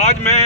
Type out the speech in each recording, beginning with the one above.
آج میں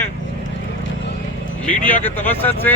میڈیا کے توسط سے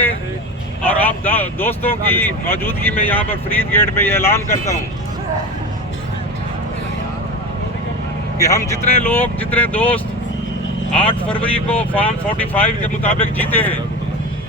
اور آپ دوستوں کی موجودگی میں یہاں پر فرید گیٹ میں یہ اعلان کرتا ہوں کہ ہم جتنے دوست 8 فروری کو فارم 45 کے مطابق جیتے ہیں،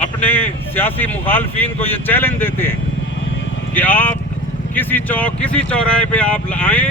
اپنے سیاسی مخالفین کو یہ چیلنج دیتے ہیں کہ آپ کسی چوراہے پہ آپ آئیں،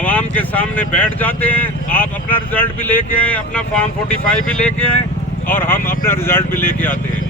عوام کے سامنے بیٹھ جاتے ہیں، آپ اپنا رزلٹ بھی لے کے آئیں، اپنا فارم 45 بھی لے کے آئیں اور ہم اپنا رزلٹ بھی لے کے آتے ہیں۔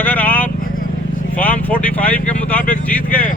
اگر آپ فارم 45 کے مطابق جیت گئے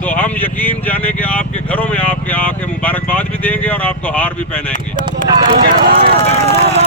تو ہم یقین جانے کہ آپ کے گھروں میں آپ کے آ کے مبارکباد بھی دیں گے اور آپ کو ہار بھی پہنائیں گے، کیونکہ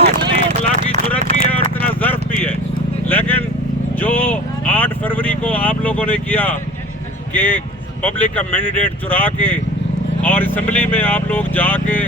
اتنی اخلاقی جرأت بھی ہے اور اتنا ظرف بھی ہے۔ لیکن جو 8 فروری کو آپ لوگوں نے کیا کہ پبلک کا مینڈیٹ چرا کے اور اسمبلی میں آپ لوگ جا کے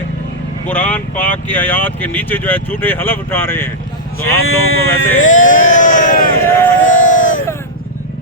قرآن پاک کی آیات کے نیچے جو ہے جھوٹے حلف اٹھا رہے ہیں، تو آپ لوگوں کو ویسے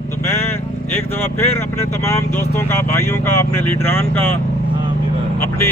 تو میں ایک دفعہ پھر اپنے تمام دوستوں کا، بھائیوں کا، اپنے لیڈران کا، اپنی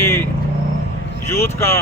یوتھ کا،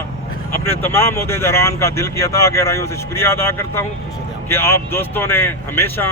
اپنے تمام عہدیداران کا دل کی عطا گہرائیوں سے شکریہ ادا کرتا ہوں کہ آپ دوستوں نے ہمیشہ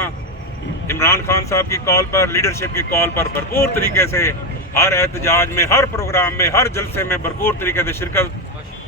عمران خان صاحب کی کال پر، لیڈرشپ کی کال پر بھرپور طریقے سے ہر احتجاج میں، ہر پروگرام میں، ہر جلسے میں بھرپور طریقے سے شرکت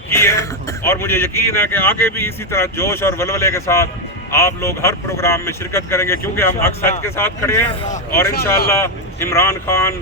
کی ہے، اور مجھے یقین ہے کہ آگے بھی اسی طرح جوش اور ولولے کے ساتھ آپ لوگ ہر پروگرام میں شرکت کریں گے، کیونکہ ہم حق سچ کے ساتھ کھڑے ہیں اور انشاءاللہ عمران خان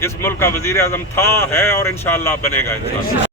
اس ملک کا وزیر اعظم تھا، ہے اور انشاءاللہ بنے گا۔